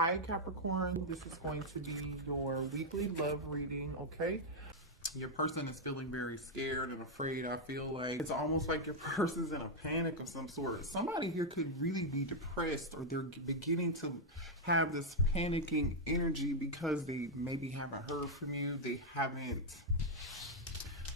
Hi Capricorn, this is going to be your weekly love reading, okay? Your person is feeling very scared and afraid. I feel like it's almost like your person's in a panic of some sort. Somebody here could really be depressed, or they're beginning to have this panicking energy because they maybe haven't heard from you. They haven't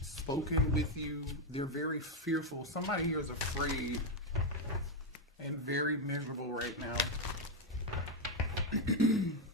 spoken with you. They're very fearful. Somebody here is afraid and very miserable right now.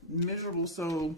Miserable, so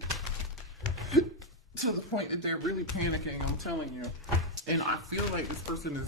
to the point that they're really panicking, I'm telling you. And I feel like this person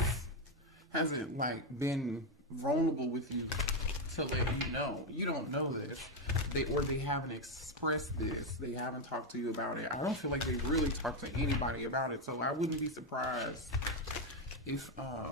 hasn't like been vulnerable with you to let you know. You don't know this. They haven't expressed this. They haven't talked to you about it. I don't feel like they really talked to anybody about it. So I wouldn't be surprised if I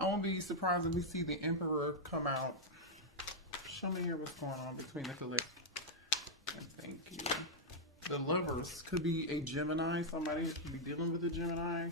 won't be surprised if we see the Emperor come out. Show me here what's going on between the collective. And thank you. The Lovers could be a Gemini. Somebody could be dealing with a Gemini.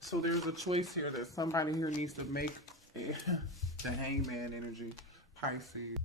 So there's a choice here that somebody here needs to make. The Hangman energy. Pisces.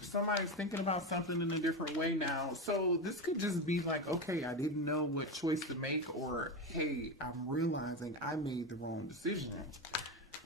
Somebody's thinking about something in a different way now. So this could just be like, okay, I didn't know what choice to make, or hey, I'm realizing I made the wrong decision.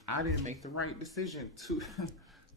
I didn't make the right decision.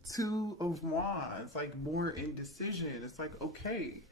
Two of Wands, like more indecision. It's like, okay,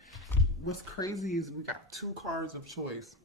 what's crazy is we got two cards of choice.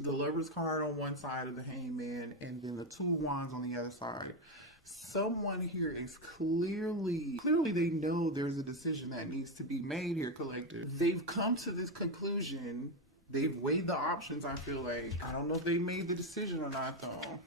The Lover's card on one side of the Hangman, and then the Two of Wands on the other side. Someone here is clearly they know there's a decision that needs to be made here, collective. They've come to this conclusion. They've weighed the options, I feel like. I don't know if they made the decision or not, though.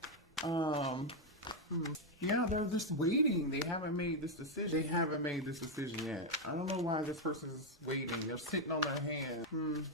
Yeah, they're just waiting. They haven't made this decision. They haven't made this decision yet. I don't know why this person is waiting. They're sitting on their hand.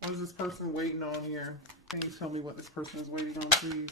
What is this person waiting on here? Can you tell me what this person is waiting on, please?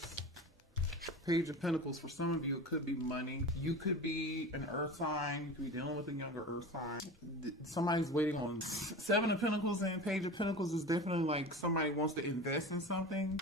Page of Pentacles. For some of you, it could be money. You could be an earth sign. You could be dealing with a younger earth sign. Somebody's waiting on Seven of Pentacles, and Page of Pentacles is definitely like somebody wants to invest in something.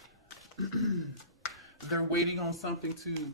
They're waiting on something to,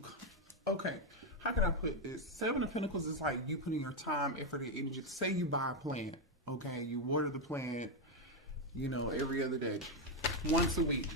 okay, how can I put this? Seven of Pentacles is like you putting your time, effort, and energy. Say you buy a plant, okay? You water the plant, you know, every other day, once a week,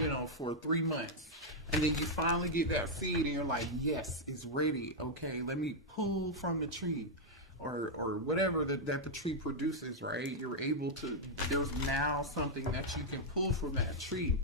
you know, for 3 months. And then you finally get that seed and you're like, yes, it's ready, okay? Let me pull from the tree or whatever that the tree produces, right? You're able to, there's now something that you can pull from that tree.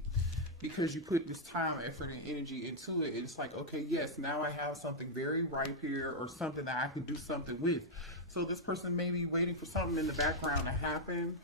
Because you put this time, effort, and energy into it. It's like, okay, yes, now I have something very ripe here, or something that I can do something with. So this person may be waiting for something in the background to happen,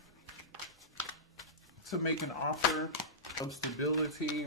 to make an offer of stability,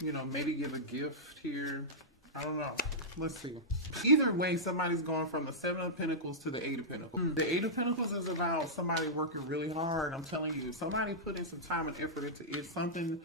you know, maybe give a gift here. I don't know. Let's see. Either way, somebody's going from the Seven of Pentacles to the Eight of Pentacles. The Eight of Pentacles is about somebody working really hard. I'm telling you, somebody put in some time and effort into it. Something,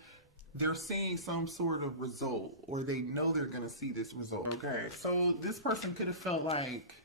they're seeing some sort of result, or they know they're going to see this result. Okay, so this person could have felt like,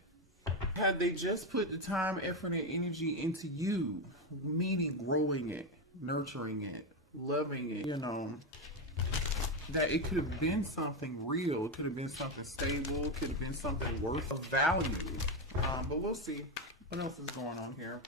had they just put the time, effort, and energy into you, meaning growing it, nurturing it, loving it, you know, that it could have been something real. It could have been something stable. It could have been something worth of value. But we'll see. What else is going on here?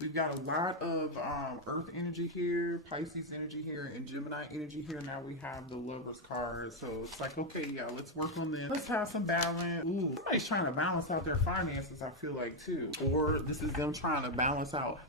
We've got a lot of Earth energy here, Pisces energy here, and Gemini energy here. Now we have the Lover's card. So it's like, okay, yeah, let's work on this. Let's have some balance. Ooh, somebody's trying to balance out their finances, I feel like, too. Or this is them trying to balance out,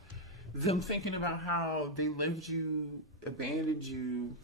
them thinking about how they left you, abandoned you,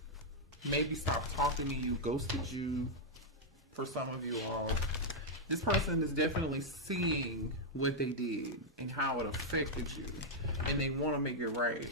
maybe stopped talking to you, ghosted you, for some of you all. This person is definitely seeing what they did and how it affected you, and they want to make it right.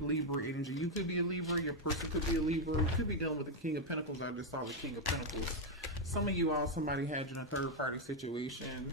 Libra energy. You could be a Libra. Your person could be a Libra. You could be dealing with the King of Pentacles. I just saw the King of Pentacles. Some of you all, somebody had you in a third-party situation.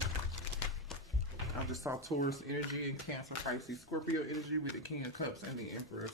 I just saw Taurus energy and Cancer, Pisces, Scorpio energy with the King of Cups and the Empress.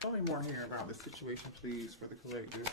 Tell me more here about this situation, please, for the collective.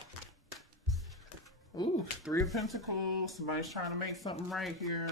Ooh, Three of Pentacles. Somebody's trying to make something right here.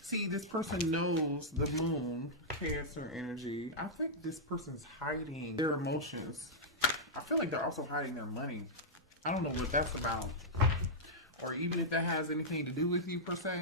See, this person knows the Moon, Cancer energy. I think this person's hiding their emotions. I feel like they're also hiding their money. I don't know what that's about. or even if that has anything to do with you per se.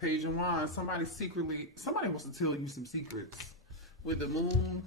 Page of Wands, somebody wants to tell you some secrets. With the Moon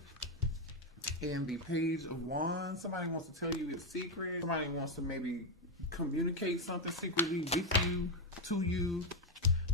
and the Page of Wands, somebody wants to tell you a secret. Somebody wants to maybe communicate something secretly with you, to you.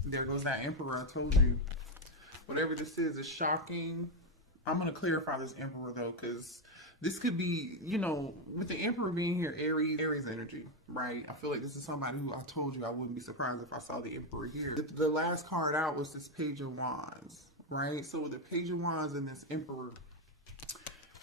There goes that Emperor I told you. Whatever this is shocking. I'm going to clarify this Emperor though, because this could be, you know, with the Emperor being here, Aries energy, right? I feel like this is somebody who I told you I wouldn't be surprised if I saw the Emperor here. The last card out was this Page of Wands, right? So with the Page of Wands and this Emperor,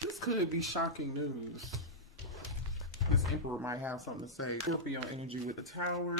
this could be shocking news. This Emperor might have something to say. Scorpio energy with the Tower.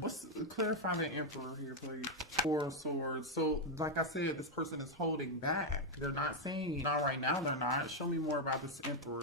Let's clarify the Emperor here, please. Four of Swords. So, like I said, this person is holding back. They're not saying, not right now, they're not. Show me more about this Emperor.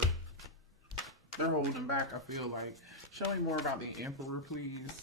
They're holding back, I feel like. Show me more about the Emperor, please.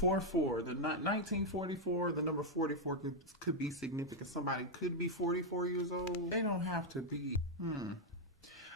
4-4. The 1944, the number 44 could be significant. Somebody could be 44 years old. They don't have to be.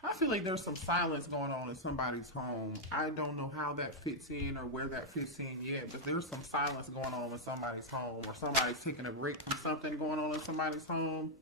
I feel like there's some silence going on in somebody's home. I don't know how that fits in or where that fits in yet, but there's some silence going on in somebody's home, or somebody's taking a break from something going on in somebody's home.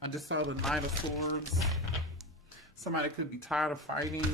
I just saw the Knight of Swords. Somebody could be tired of fighting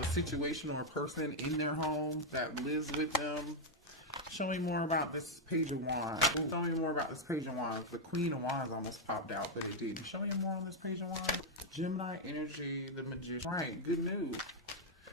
a situation or a person in their home that lives with them. Show me more about this Page of Wands. Show me more about this Page of Wands. The Queen of Wands almost popped out, but it didn't. Show me more on this Page of Wands. Gemini energy, the Magician. Right, good news.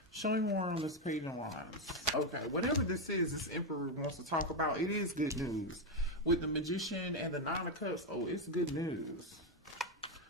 Show me more on this Page of Wands. Okay, whatever this is, this Emperor wants to talk about, it is good news. With the Magician and the Nine of Cups, oh, it's good news.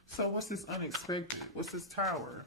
So what's this unexpected? What's this Tower?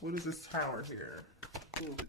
What is this Tower here?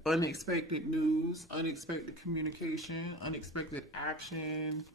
Unexpected news, unexpected communication, unexpected action.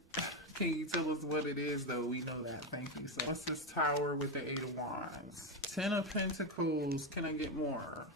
Can you tell us what it is though? We know that. Thank you. So what's this Tower with the 8 of Wands? 10 of Pentacles. Can I get more?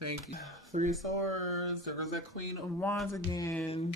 Thank you. 3 of Swords. There goes that Queen of Wands again.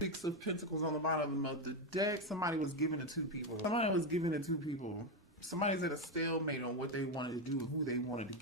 6 of Pentacles on the bottom of the deck. Somebody was giving it to people. Somebody was giving it to people. Somebody's at a stalemate on what they wanted to do, who they wanted to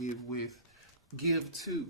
give to.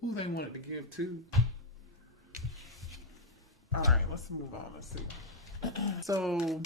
Who they wanted to give to. Alright, let's move on. Let's see. So,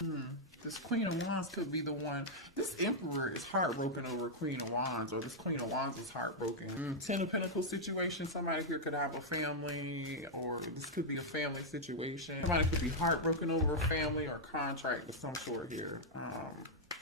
this Queen of Wands could be the one. This Emperor is heartbroken over Queen of Wands, or this Queen of Wands is heartbroken. 10 of Pentacles situation. Somebody here could have a family, or this could be a family situation. Somebody could be heartbroken over a family or contract of some sort here.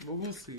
But we'll see.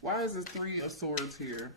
Why is the 3 of Swords here?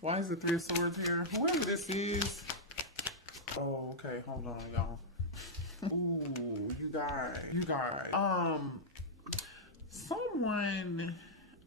Why is the 3 of Swords here? Whoever this is. Oh, okay. Hold on, y'all. Ooh, you guys. Someone,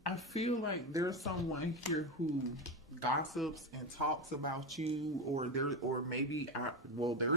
I feel like there's someone here who gossips and talks about you, or there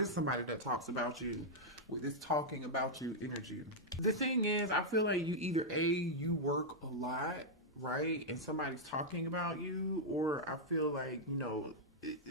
is somebody that talks about you with this talking about you energy. The thing is, I feel like you either you work a lot, right, and somebody's talking about you, or I feel like, you know,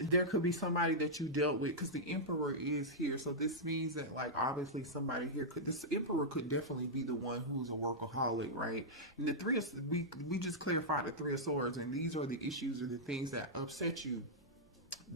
there could be somebody that you dealt with, because the Emperor is here. So this means that, like, obviously somebody here this Emperor could definitely be the one who's a workaholic, right? And the 3 of, we just clarified the 3 of Swords, and these are the issues or the things that upset you,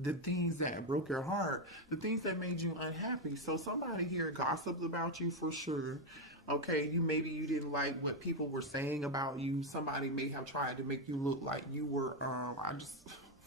the things that broke your heart, the things that made you unhappy. So somebody here gossiped about you for sure. Okay, maybe you didn't like what people were saying about you. Somebody may have tried to make you look like you were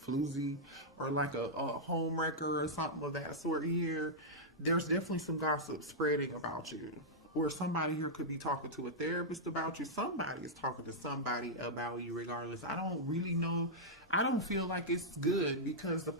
floozy, or like a home wrecker or something of that sort here. There's definitely some gossip spreading about you. Or somebody here could be talking to a therapist about you. Somebody is talking to somebody about you regardless. I don't really know. I don't feel like it's good, because the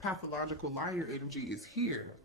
pathological liar energy is here.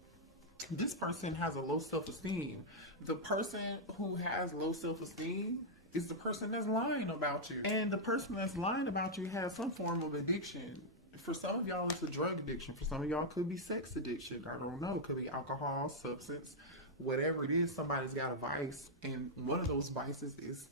This person has a low self-esteem. The person who has low self-esteem is the person that's lying about you. And the person that's lying about you has some form of addiction. For some of y'all, it's a drug addiction. For some of y'all, it could be sex addiction. I don't know. It could be alcohol, substance, whatever it is. Somebody's got a vice, and one of those vices is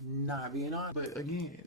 not being honest. But again,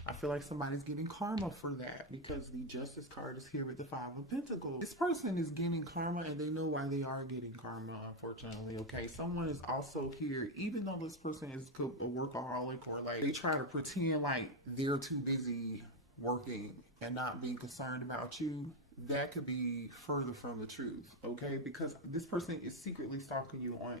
I feel like somebody's getting karma for that, because the Justice card is here with the 5 of Pentacles. This person is getting karma, and they know why they are getting karma, unfortunately, okay? Someone is also here, even though this person is a workaholic, or like they try to pretend like they're too busy working and not being concerned about you, that could be further from the truth, okay? Because this person is secretly stalking you on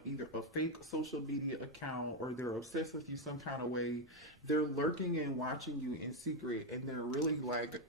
either a fake social media account, or they're obsessed with you some kind of way. They're lurking and watching you in secret, and they're really like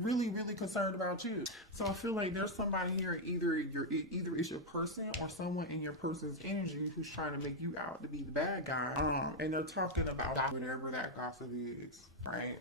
really concerned about you. So I feel like there's somebody here, either it's your person or someone in your person's energy who's trying to make you out to be the bad guy, and they're talking about whatever that gossip is, right?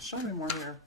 Show me more here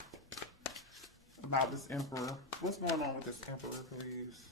about this emperor. What's going on with this emperor, please?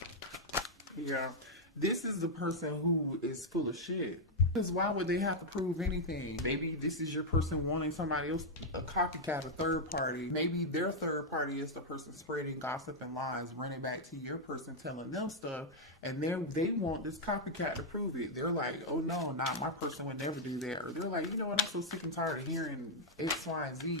Yeah, this is the person who is full of shit. Because why would they have to prove anything? Maybe this is your person wanting somebody else, a copycat, a third party. Maybe their third party is the person spreading gossip and lies, running back to your person, telling them stuff, and they want this copycat to prove it. They're like, oh no, not my person would never do that. Or they're like, you know what, I'm so sick and tired of hearing X, Y, and Z.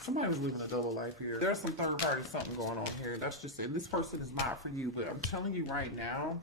Somebody was living a double life here. There's some third party something going on here. That's just it. This person is not for you, but I'm telling you right now,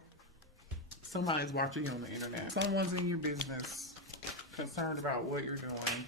somebody's watching you on the internet. Someone's in your business, concerned about what you're doing.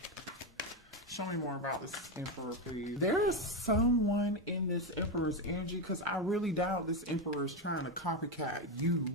Show me more about this emperor, please. There is someone in this emperor's energy, because I really doubt this emperor is trying to copycat you.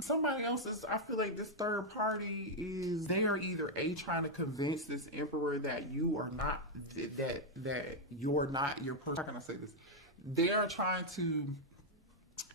Somebody else is, I feel like this third party is, they are either trying to convince this emperor that you are not, that you're not your person. How can I say this? They are trying to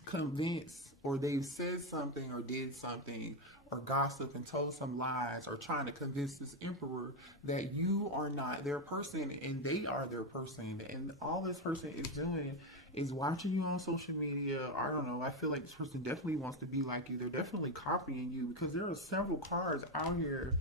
convince, or they've said something or did something or gossip and told some lies, or trying to convince this emperor that you are not their person and they are their person. And all this person is doing is watching you on social media. I don't know, I feel like this person definitely wants to be like you. They're definitely copying you, because there are several cards out here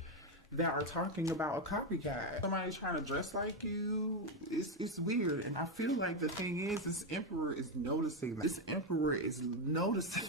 that are talking about a copycat. Somebody's trying to dress like you. It's weird. And I feel like the thing is, this emperor is noticing that. This emperor is noticing.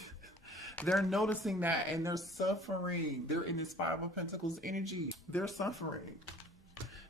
They're noticing that, and they're suffering. They're in this Five of Pentacles energy. They're suffering.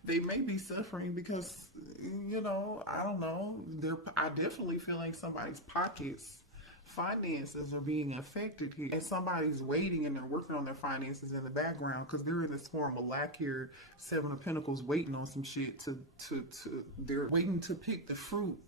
They may be suffering because, you know, I don't know. I definitely feel like somebody's pockets, finances are being affected here, and somebody's waiting and they're working on their finances in the background, because they're in this form of lack here. Seven of Pentacles, waiting on some shit they're waiting to pick the fruit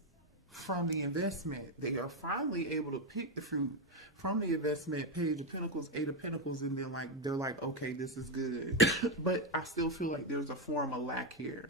from the investment. They are finally able to pick the fruit from the investment. Page of Pentacles, Eight of Pentacles, and they're like, okay, this is good. But I still feel like there's a form of lack here.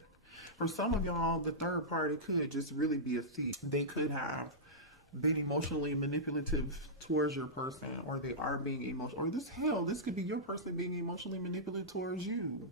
For some of y'all, the third party could just really be a thief. They could have been emotionally manipulative towards your person, or they are being emotional, or this could be your person being emotionally manipulative towards you.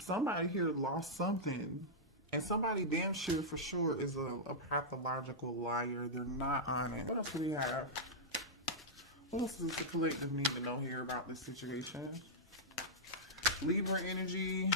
Somebody here lost something, and somebody damn sure for sure is a pathological liar. They're not honest. What else do we have? What else does the collective need to know here about this situation? Libra energy.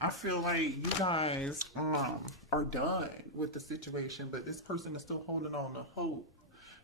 I feel like you guys are done with the situation, but this person is still holding on to hope.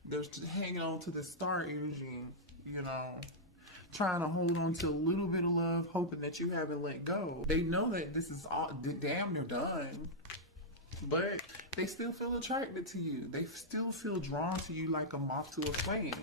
They're just hanging on to the star energy, you know, trying to hold on to a little bit of love, hoping that you haven't let go. They know that this is all damn near done, but they still feel attracted to you. They still feel drawn to you like a moth to a flame.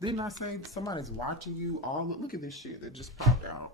Didn't I say somebody's watching you? Look at this shit that just popped out.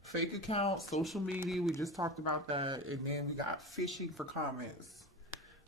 Fake account, social media, we just talked about that. And then we got fishing for comments.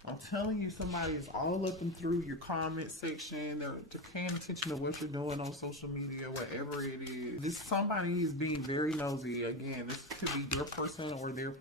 I'm telling you, somebody is all up and through your comment section. They're paying attention to what you're doing on social media, whatever it is. Somebody is being very nosy. Again, this could be your person or their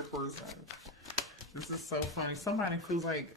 person. This is so funny. Somebody feels like,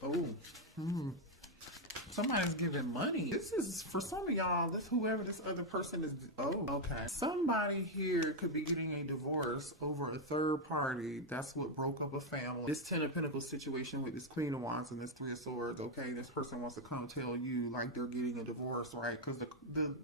somebody's giving money. This is, for some of y'all, whoever this other person is, okay. Somebody here could be getting a divorce over a third party. That's what broke up a family. This Ten of Pentacles situation with this Queen of Wands and this Three of Swords, okay? This person wants to come tell you like they're getting a divorce, right? Because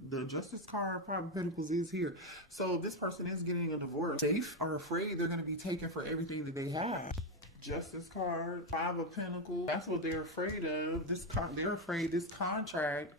the Justice card, Five of Pentacles, is here. So this person is getting a divorce. They are afraid they're going to be taken for everything that they have. Justice card, Five of Pentacles. That's what they're afraid of. They're afraid this contract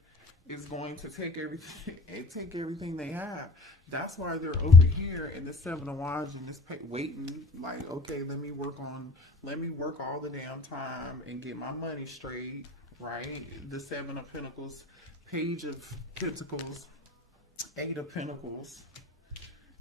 is going to take everything they have. That's why they're over here in the Seven of Wands and this waiting. Like, okay, let me work all the damn time and get my money straight. Right? The Seven of Pentacles, Page of Pentacles, Eight of Pentacles.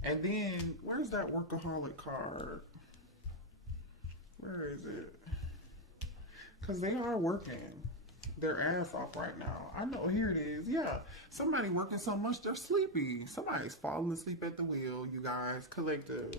And then, where's that workaholic card? Where is it? Because they are working their ass off right now. I know, here it is. Yeah, somebody working so much they're sleepy. Somebody's falling asleep at the wheel, you guys. Collective.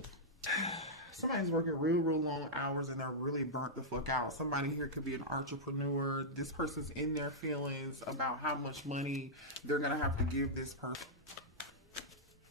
Somebody's working real long hours and they're really burnt the fuck out. Somebody here could be an entrepreneur. This person's in their feelings about how much money they're gonna have to give this person.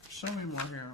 Show me more here.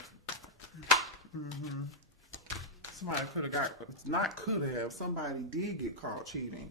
Somebody could have got, not could have, somebody did get caught cheating.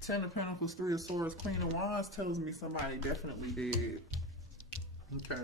Ten of Pentacles, Three of Swords, Queen of Wands tells me somebody definitely did. Okay.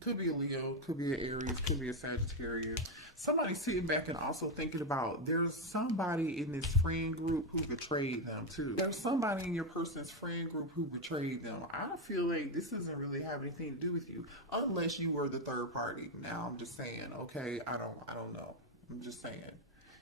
Could be a Leo, could be an Aries, could be a Sagittarius. Somebody sitting back and also thinking about there's somebody in this friend group who betrayed them too. There's somebody in your person's friend group who betrayed them. I feel like this doesn't really have anything to do with you unless you were the third party. Now I'm just saying, okay, I don't know. I'm just saying.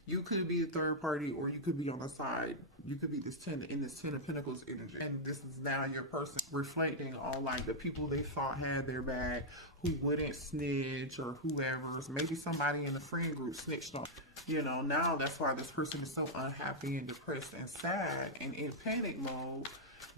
You could be the third party or you could be on the side. You could be this Ten of Pentacles energy. And this is now your person reflecting on like the people they thought had their back, who wouldn't snitch or whoever. Maybe somebody in the friend group snitched on. You know, now that's why this person is so unhappy and depressed and sad and in panic mode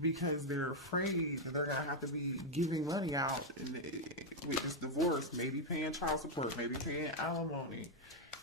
because they're afraid that they're going to have to be giving money out with this divorce, maybe paying child support, maybe paying alimony.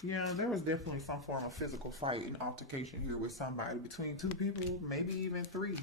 Yeah, there was definitely some form of physical fight and altercation here with somebody, between two people, maybe even three,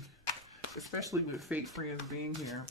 especially with fake friends being here.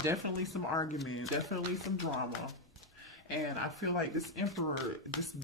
Definitely some argument, definitely some drama. And I feel like this Emperor just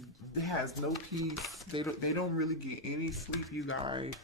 has no peace. They don't really get any sleep, you guys.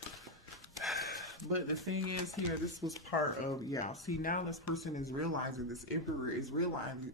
But the thing is here, this was part of, yeah, see, now this person is realizing, this Emperor is realizing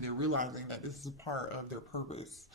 they're realizing that this is a part of their purpose.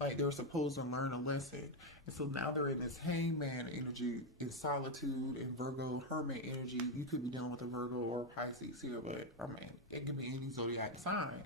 Like they're supposed to learn a lesson. And so now they're in this hangman energy, in solitude, and Virgo hermit energy. You could be dealing with a Virgo or a Pisces here, but I mean, it could be any zodiac sign.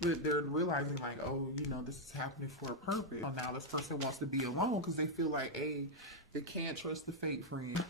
But they're realizing like, oh, you know, this is happening for a purpose. So now this person wants to be alone because they feel like, hey, they can't trust the fake friend.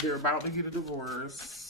They're about to get a divorce.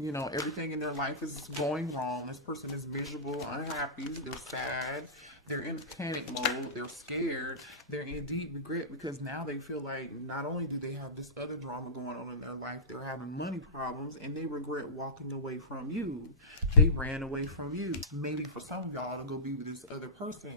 You know, everything in their life is going wrong. This person is miserable, unhappy, they're sad, they're in panic mode, they're scared, they're in deep regret because now they feel like not only do they have this other drama going on in their life, they're having money problems and they regret walking away from you. They ran away from you. Maybe for some of y'all to go be with this other person.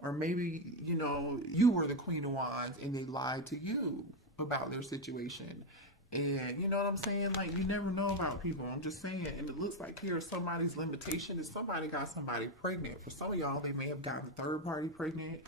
Or maybe, you know, you were the Queen of Wands and they lied to you about their situation. And you know what I'm saying? Like, you never know about people. I'm just saying. And it looks like here somebody's limitation is somebody got somebody pregnant. For some of y'all, they may have gotten a third party pregnant.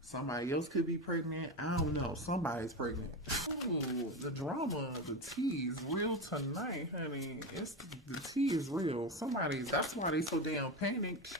Somebody else could be pregnant. I don't know. Somebody's pregnant. Ooh, the drama, the tea is real tonight, honey. The tea is real. That's why they so damn panicked.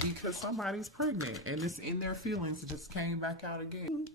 Because somebody's pregnant. And it's in their feelings. It just came back out again.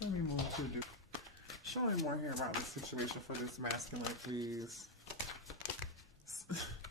Let me move to the... Show me more here about this situation for this masculine, please.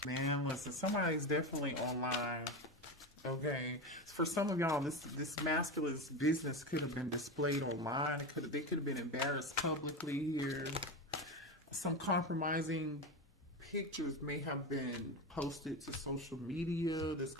Man, listen, somebody's definitely online. Okay, for some of y'all, this masculine's business could have been displayed online. They could have been embarrassed publicly here. Some compromising pictures may have been posted to social media. This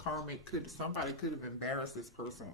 somebody could have embarrassed this person,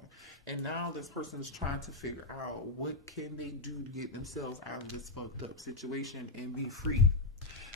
and now this person is trying to figure out what can they do to get themselves out of this fucked up situation and be free.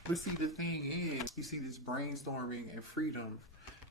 But see, the thing is, you see this brainstorming and freedom.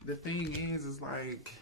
The thing is like,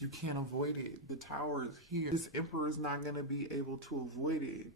you can't avoid it. The Tower is here. This Emperor is not going to be able to avoid it.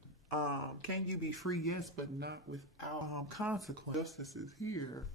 Can you be free? Yes, but not without consequence. Justice is here.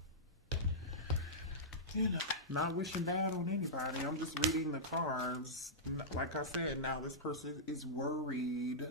You know, not wishing bad on anybody. I'm just reading the cards. Like I said, now this person is worried,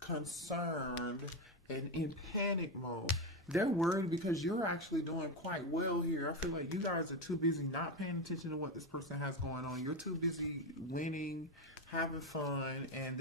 concerned, and in panic mode. They're worried because you're actually doing quite well here. I feel like you guys are too busy not paying attention to what this person has going on. You're too busy winning, having fun, and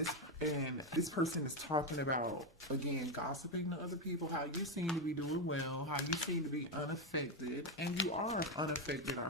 this person is talking about, again, gossiping to other people, how you seem to be doing well, how you seem to be unaffected, and you are unaffected. I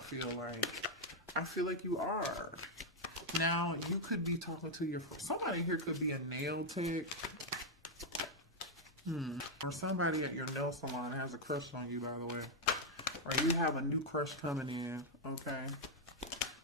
feel like you are. Now, you could be talking to somebody here could be a nail tech. Or somebody at your nail salon has a crush on you, by the way. or you have a new crush coming in, okay?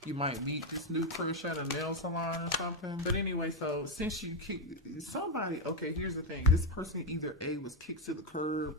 You might meet this new crush at a nail salon or something. But anyway, so since you kicked somebody, okay, here's the thing. This person either A, was kicked to the curb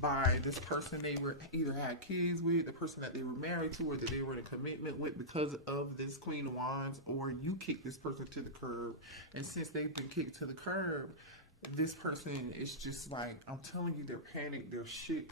by this person they were either had kids with, the person that they were married to, or that they were in a commitment with because of this Queen of Wands, or you kicked this person to the curb. And since they've been kicked to the curb, this person is just like, I'm telling you, they're panicked, they're shit.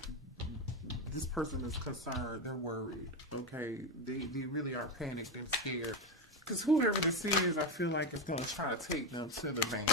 This person is concerned, they're worried, okay? They really are panicked and scared. Because whoever this is, I feel like it's going to try to take them to the bank,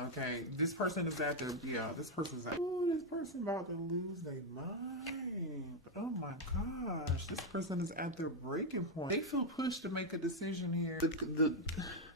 okay? This person is at their, this person's like, oh, this person about to lose their mind. Oh my gosh, this person is at their breaking point. They feel pushed to make a decision here.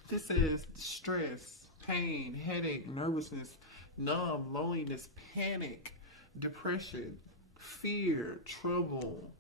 This is stress, pain, headache, nervousness, numb, loneliness, panic, depression, fear, trouble,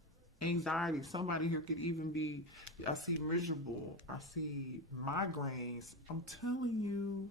anxiety. Somebody here could even be, I see miserable, I see migraines. I'm telling you,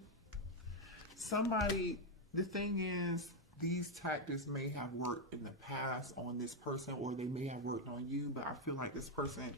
somebody, the thing is, these tactics may have worked in the past on this person, or they may have worked on you, but I feel like this person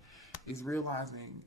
is realizing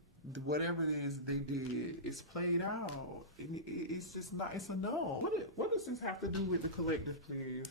whatever it is they did is played out. It's just not, it's a no. What does this have to do with the collective, please?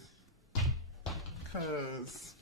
Because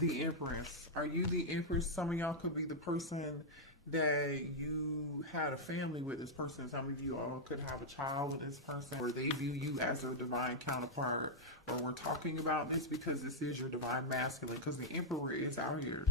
the Empress, are you the Empress? Some of y'all could be the person that you had a family with this person. Some of you all could have a child with this person, or they view you as their divine counterpart. Or we're talking about this because this is your divine masculine, because the Emperor is out here,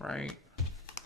right?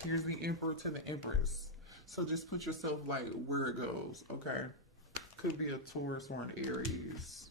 Here's the Emperor to the Empress. So just put yourself like where it goes, okay? Could be a Taurus or an Aries.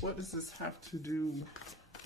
What does this have to do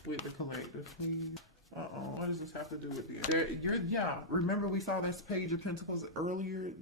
with the collective, please? What does this have to do with the... remember we saw this Page of Pentacles earlier?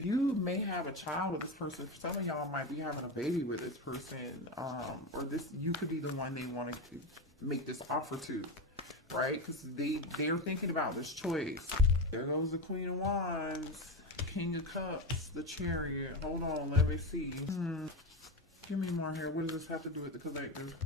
You may have a child with this person. Some of y'all might be having a baby with this person. Or this, you could be the one they want to make this offer to, right? Because they're thinking about this choice. There goes the Queen of Wands, King of Cups, the Chariot. Hold on, let me see. Give me more here. What does this have to do with the collective?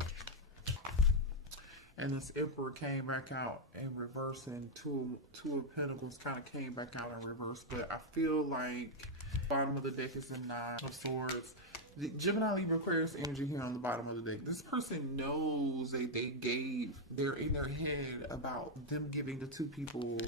And this Emperor came back out in reverse, and two of Pentacles kind of came back out in reverse. But I feel like bottom of the deck is the Nine of Swords. The Gemini, Libra, Aquarius energy here on the bottom of the deck. This person knows they're in their head about them giving the two people.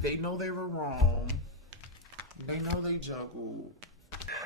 They know they were wrong. They know they juggled.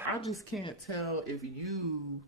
I just can't tell if you,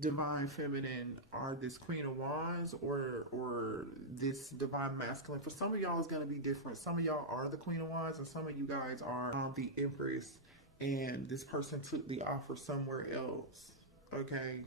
divine feminine, are this Queen of Wands or this divine masculine. For some of y'all, it's going to be different. Some of y'all are the Queen of Wands, and some of you guys are the Empress, and this person took the offer somewhere else, okay?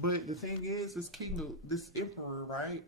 But the thing is, this Emperor, right,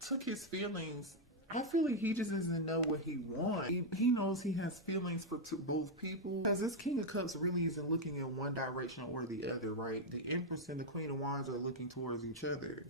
took his feelings. I feel like he just doesn't know what he wants. He knows he has feelings for both people. Because this King of Cups really isn't looking in one direction or the other, right? The Empress and the Queen of Wands are looking towards each other.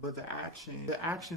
But the action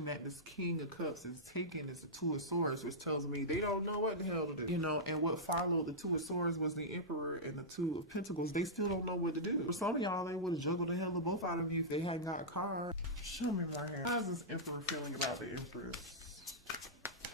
that this King of Cups is taking is the Two of Swords, which tells me they don't know what the hell to do. You know, and what followed the Two of Swords was the Emperor and the Two of Pentacles. They still don't know what to do. For some of y'all, they would have juggled the hell of both out of you if they hadn't got a car. Show me more here. How's this Emperor feeling about the Empress?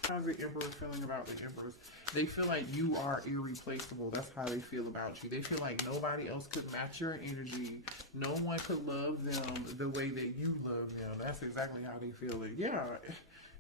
How's the Emperor feeling about the Empress? They feel like you are irreplaceable. That's how they feel about you. They feel like nobody else could match your energy. No one could love them the way that you love them. That's exactly how they feel it. Yeah,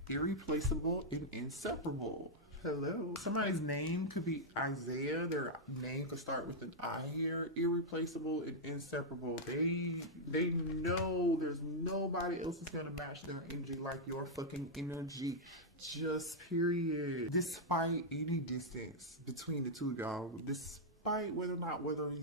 irreplaceable and inseparable. Hello. Somebody's name could be Isaiah. Their name could start with an I here. Irreplaceable and inseparable. They know there's nobody else that's gonna match their energy like your fucking energy. Just period. Despite any distance between the two of y'all, despite whether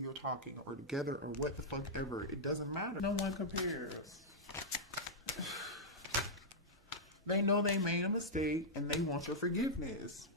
you're talking or together or what the fuck ever, it doesn't matter. No one compares. They know they made a mistake and they want your forgiveness.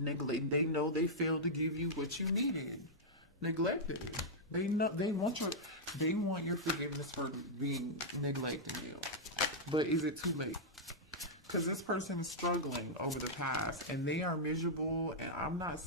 They know they failed to give you what you needed. Neglected. They want your forgiveness for being neglecting you. But is it too late? Because this person is struggling over the past and they are miserable. And I'm not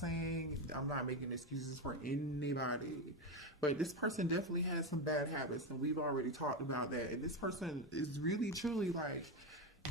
making excuses for anybody, but this person definitely has some bad habits, and we've already talked about that. And this person is really truly like,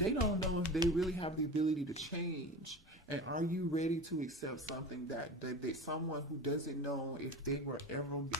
They don't know if they really have the ability to change. And are you ready to accept something that someone who doesn't know if they will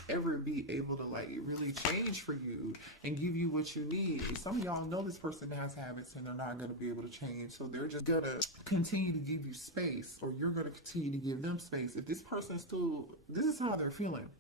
ever be able to like really change for you and give you what you need? Some of y'all know this person has habits and they're not going to be able to change, so they're just gonna continue to give you space, or you're going to continue to give them space. If this person still, this is how they're feeling.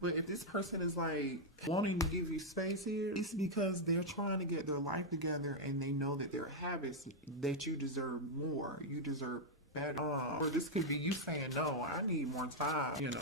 But if this person is like wanting to give you space here, it's because they're trying to get their life together and they know that their habits, that you deserve more. You deserve better. Or this could be you saying, no, I need more time. You know,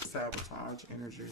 sabotage energy.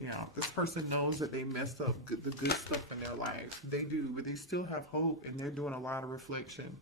Yeah, this person knows that they messed up the good stuff in their life. They do, but they still have hope and they're doing a lot of reflection.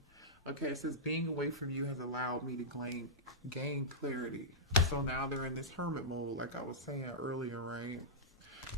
Okay, it says being away from you has allowed me to gain clarity. So now they're in this hermit mode, like I was saying earlier, right?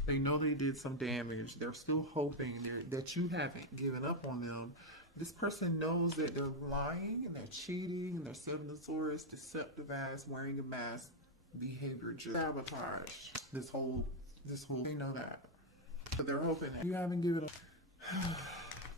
They know they did some damage. They're still hoping that you haven't given up on them. This person knows that they're lying and they're cheating and they're saboteur, deceptive ass, wearing a mask behavior, just sabotage. This whole, they know that. But they're hoping that you haven't given up.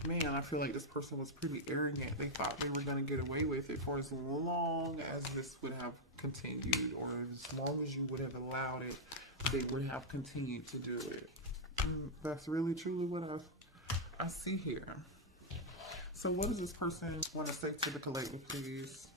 Man, I feel like this person was pretty arrogant. They thought they were going to get away with it for as long as this would have continued, or as long as you would have allowed it, they would have continued to do it. That's really truly what I see here. So what does this person want to say to the collective, please?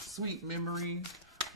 Sweet Memory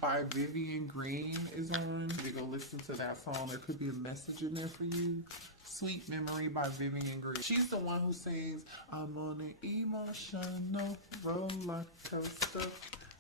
by Vivian Green is on. You go listen to that song. There could be a message in there for you. Sweet Memory by Vivian Green. She's the one who sings, I'm on an emotional roller coaster.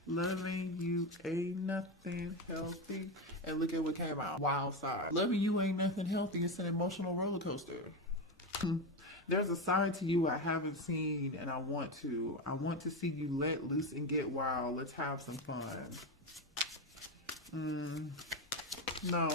Loving you ain't nothing healthy. And look at what came out. Wild Side. Loving you ain't nothing healthy. It's an emotional roller coaster. There's a side to you I haven't seen, and I want to. I want to see you let loose and get wild. Let's have some fun. No.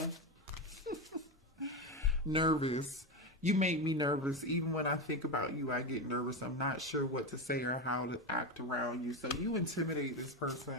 Nervous. You make me nervous. Even when I think about you, I get nervous. I'm not sure what to say or how to act around you. So you intimidate this person.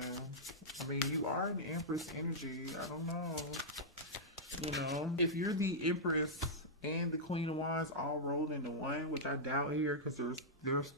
I mean, you are an Empress energy. I don't know. You know, if you're the Empress and the Queen of Wands all rolled into one, which I doubt here, because there's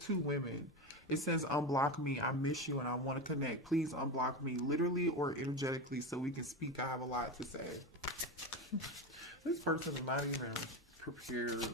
two women. It says unblock me. I miss you and I want to connect. Please unblock me, literally or energetically, so we can speak. I have a lot to say. This person is not even prepared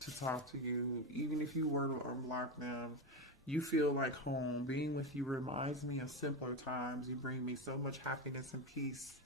to talk to you. Even if you were to unblock them, you feel like home. Being with you reminds me of simpler times. You bring me so much happiness and peace.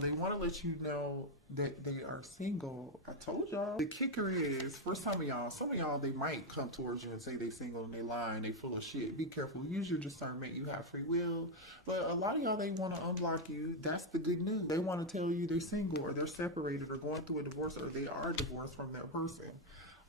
They want to let you know that they are single. I told y'all. The kicker is, for some of y'all, they might come towards you and say they single and they lying, they full of shit. Be careful. Use your discernment. You have free will. But a lot of y'all, they want to unblock you. That's the good news. They want to tell you they're single or they're separated or going through a divorce or they are divorced from that person.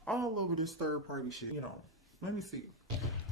All over this third party shit. You know, let me see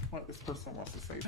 what this person wants to say.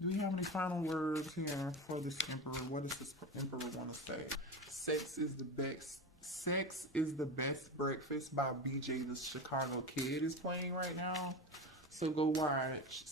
Do we have any final words here for this Emperor? What does this Emperor want to say? Sex is the best breakfast by BJ the Chicago Kid is playing right now. So go watch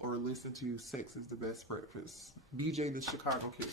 or listen to Sex is the Best Breakfast. BJ the Chicago Kid.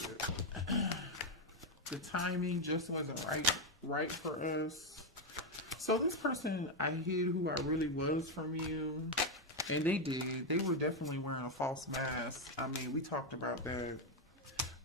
The timing just wasn't right for us. So this person, I hid who I really was from you. And they did. They were definitely wearing a false mask. I mean, we talked about that.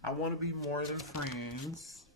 I want to be more than friends.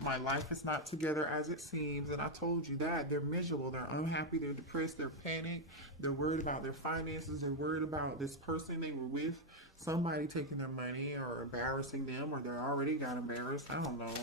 My life is not together as it seems. And I told you that. They're miserable. They're unhappy. They're depressed. They're panicked. They're worried about their finances. They're worried about this person they were with. Somebody taking their money or embarrassing them. Or they already got embarrassed. I don't know.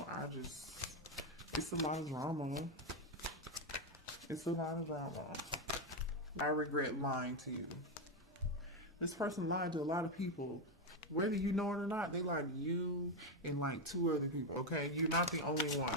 It's a lot of drama. It's a lot of drama. I regret lying to you. This person lied to a lot of people. Whether you know it or not, they lied to you and like 2 other people, okay? You're not the only one.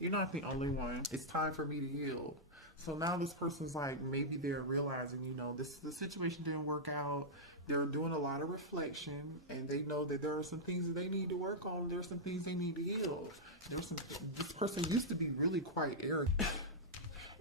You're not the only one. It's time for me to heal. So now this person's like, maybe they're realizing, you know, the situation didn't work out. They're doing a lot of reflection and they know that there are some things that they need to work on. There's some things they need to heal. This person used to be really quite arrogant.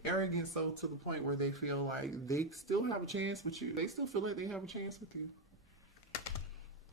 Arrogant so to the point where they feel like they still have a chance with you. They still feel like they have a chance with you.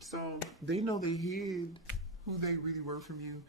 So they know they hid who they really were from you.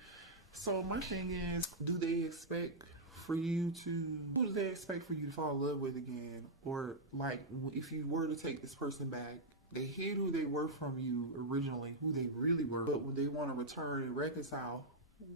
So my thing is, do they expect for you to, who do they expect for you to fall in love with again? Or like, if you were to take this person back, they hid who they were from you originally, who they really were, but when they want to return and reconcile,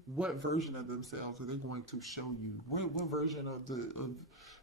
what version of themselves are they going to show you? What version of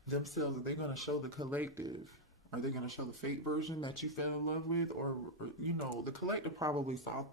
themselves are they going to show the collective? Are they going to show the fake version that you fell in love with? Or you know, the collective probably saw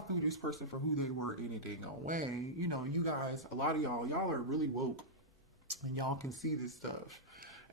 through this person for who they were any dang way. You know, you guys, a lot of y'all are really woke, and y'all can see this stuff.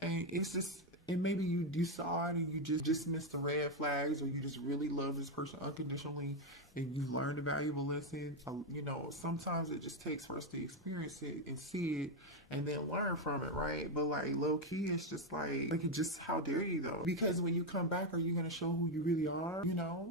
And it's just, and maybe you saw it and you just missed the red flags, or you just really love this person unconditionally and you learned a valuable lesson. You know, sometimes it just takes for us to experience it and see it and then learn from it, right? But like low key, it's just like it just, how dare you though? Because when you come back, are you going to show who you really are? You know,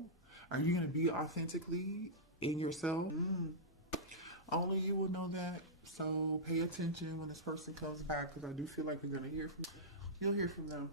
are you going to be authentically in yourself? Only you will know that. So pay attention when this person comes back, because I do feel like you're going to hear from, you'll hear from them.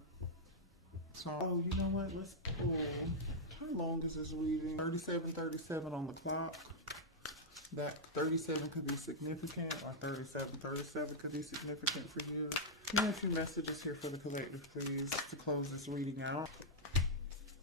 So, oh, you know what? Let's pull. How long is this reading? 37 on the clock. That 37 could be significant, or 37 could be significant for you. Give me a few messages here for the collective, please, to close this reading out.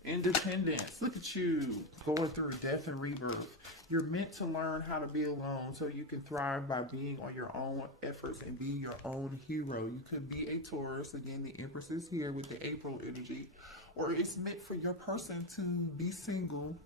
Independence. Look at you going through death and rebirth. You're meant to learn how to be alone so you can thrive by being on your own efforts and being your own hero. You could be a Taurus. Again, the Empress is here with the April energy. Or it's meant for your person to be single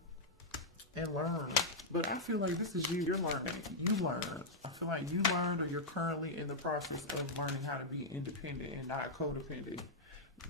and learn. But I feel like this is you. You're learning. You learn. I feel like you learned, or you're currently in the process of learning how to be independent and not codependent.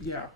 Yeah.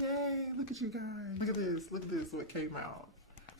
Yay, look at you guys. Look at this. Look at this, what came out.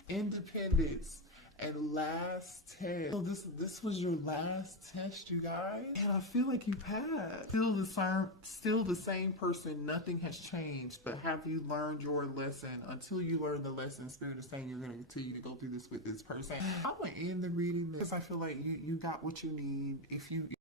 Independence and last test. So this was your last test, you guys. And I feel like you passed. Still the same person. Nothing has changed. But have you learned your lesson? Until you learn the lesson, Spirit is saying you're going to continue to go through this with this person. I'm going to end the reading because I feel like you got what you need. If you